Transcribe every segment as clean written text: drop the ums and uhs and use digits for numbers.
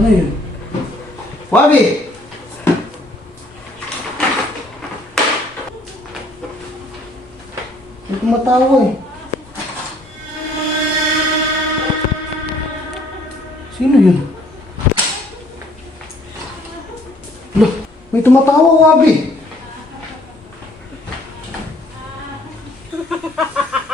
Ano yun? Wabi! May tumatawa eh. Sino yun? Loh, may tumatawa, Wabi.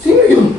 Sino yun?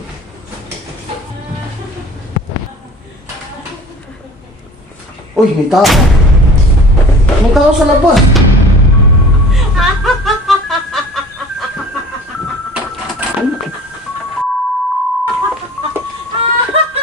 Uy, may tao. May tao sa labas.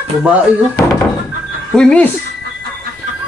Babae, oh. Uy, miss!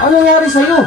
Ano nangyari sa'yo?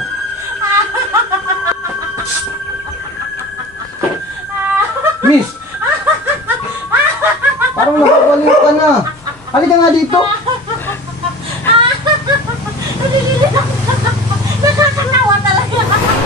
Miss! Parang nakabaliw ka na. Halika nga dito. Nakakatawa talaga.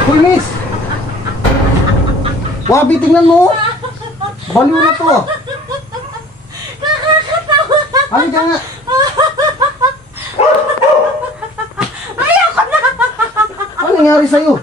Uy, miss! Wabi, tingnan mo. Baliw na to. Nakakatawa. Halika nga. Ayoko na. Ano nangyari sa'yo?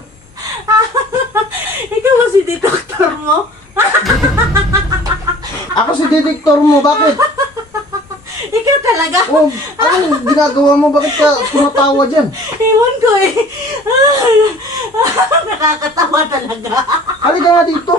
Ikaw ba si doktor mo? Ako si detektor mo. Bakit? Ikaw talaga? Oh, anong ginagawa mo? Bakit ka tumatawa dyan? Ewan ko eh. Nakakatawa talaga. Halika nga dito.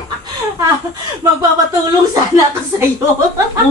Magpapatulong sana ako sa'yo.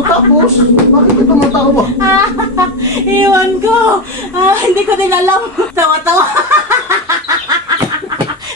Tapos, bakit ka tumatawa? Ewan ko. Hindi ko din alam. Tawa-tawa.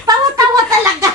Tawa-tawa talaga.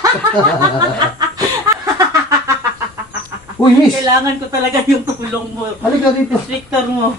Uy, miss! Kailangan ko talaga yung tulong mo. Halika dito. Victor mo.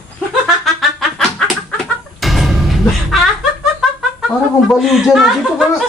Parang kung baliw dyan. Dito ka nga.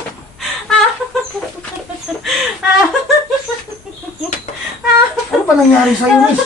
Ano pa nangyari sa'yo, miss?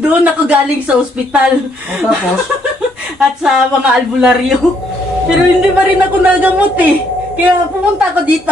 Doon ako galing sa ospital. O tapos, At sa mga albularyo. Pero hindi pa rin ako nagamot eh. Kaya pumunta ako dito.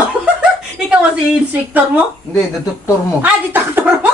Ikaw ba si inspector mo? hindi, detektor mo. Detektor mo.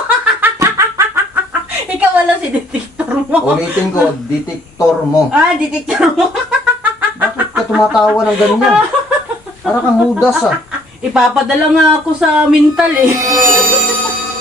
Ikaw wala si detektor mo. Ulitin ko, detektor mo. Detektor mo. Bakit ka tumatawa ng ganyan? Para kang hudas ah. Ipapadala nga ako sa mental eh.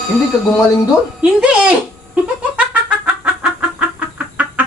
Hindi ka gumaling doon? Hindi eh.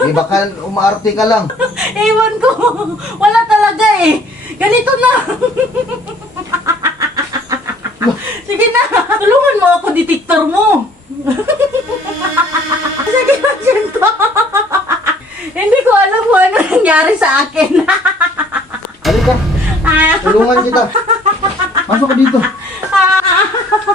Eh baka umaarte ka lang. Ewan ko. Wala talaga eh. Ganito na. Sige na. Tulungan mo ako, detektor mo. Sige na, Jento. Hindi ko alam kung ano nangyari sa akin. Halika, tulungan kita. Pasok ka dito.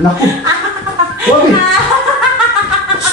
Naku. Wabi.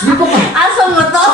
Dito ka. Aso mo to?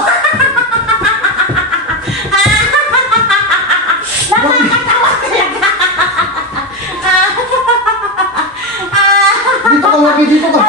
Wabi. Dito ka, Wabi. Dito ka.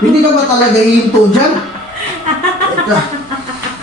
Hindi ka ba talaga hihinto dyan? Teka.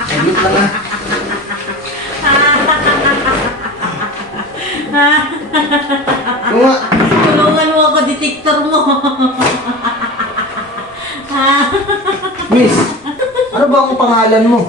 Saglit lang ah. Oo nga. Tulungan mo ako, detektor mo. Miss, ano ba ang pangalan mo?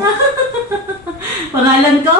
Pangalan ko?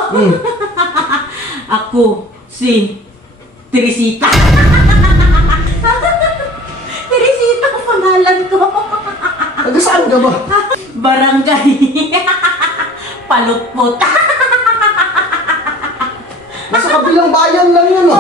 Ako, si Teresita. Teresita ang pangalan ko. Taga saan ka ba? Barangay. Palutpot. Nasa kabilang bayan lang yun oh.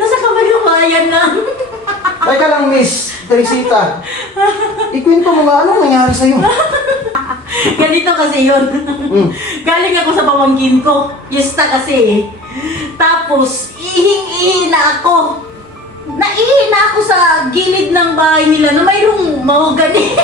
Nasa kabilang bayan lang. Teka lang, Miss Teresita. Ikwento mo nga anong nangyari sa'yo. Ganito kasi yun. Galing ako sa pamangkin ko. Yesta kasi eh. Tapos, ihing-ihi na ako. Naihi na ako sa gilid ng bahay nila na mayroong mahogani.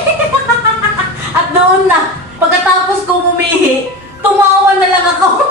At doon na, pagkatapos ko umihi, tumawa na lang ako.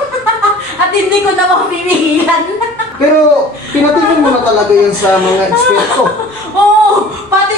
At hindi ko na mapimihilan. Pero, pinatingin mo na talaga yan sa mga eksperto. Oo, pati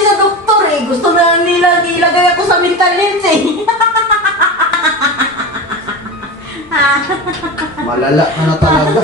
Malala ka na talaga.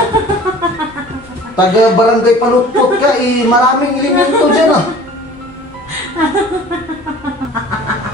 Taga barangay Palutpot ka, maraming elemento dyan ah.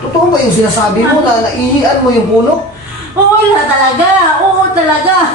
Totoo ba yung sinasabi mo na naihian mo yung puno? Oo, wala talaga. Oo, talaga.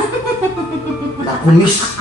Naku, miss.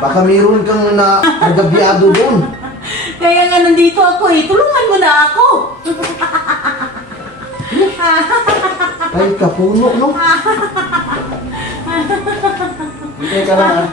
Baka mayroon kang nagabyado doon. Kaya nga nandito ako eh. Tulungan mo na ako. Ay, kapuno, no? Hintay ka lang, ah.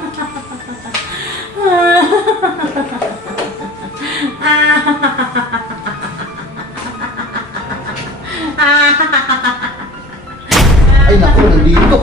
Ay, naku, nandito.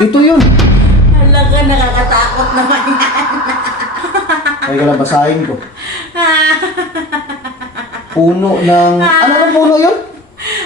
Ito yun. Hala ka, nakakatakot naman yan. Ay, kalabasahin ko. Puno ng... Ano bang puno yun?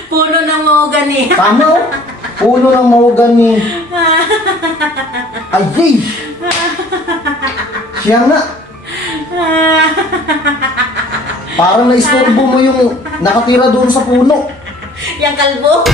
Puno ng mahogany. Tama, oh. Puno ng mahogany. Ay, siya nga. Parang naistorbo mo yung nakatira doon sa puno. Yang kalbo.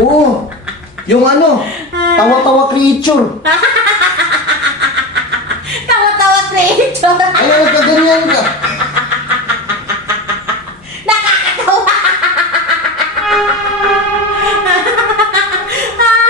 Oo. Yung ano, tawa-tawa creature. Tawa-tawa creature. Ay, nagkaganyan ka. Nakakatawa.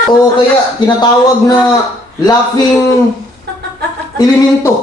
O kaya tinatawag na laughing elemento.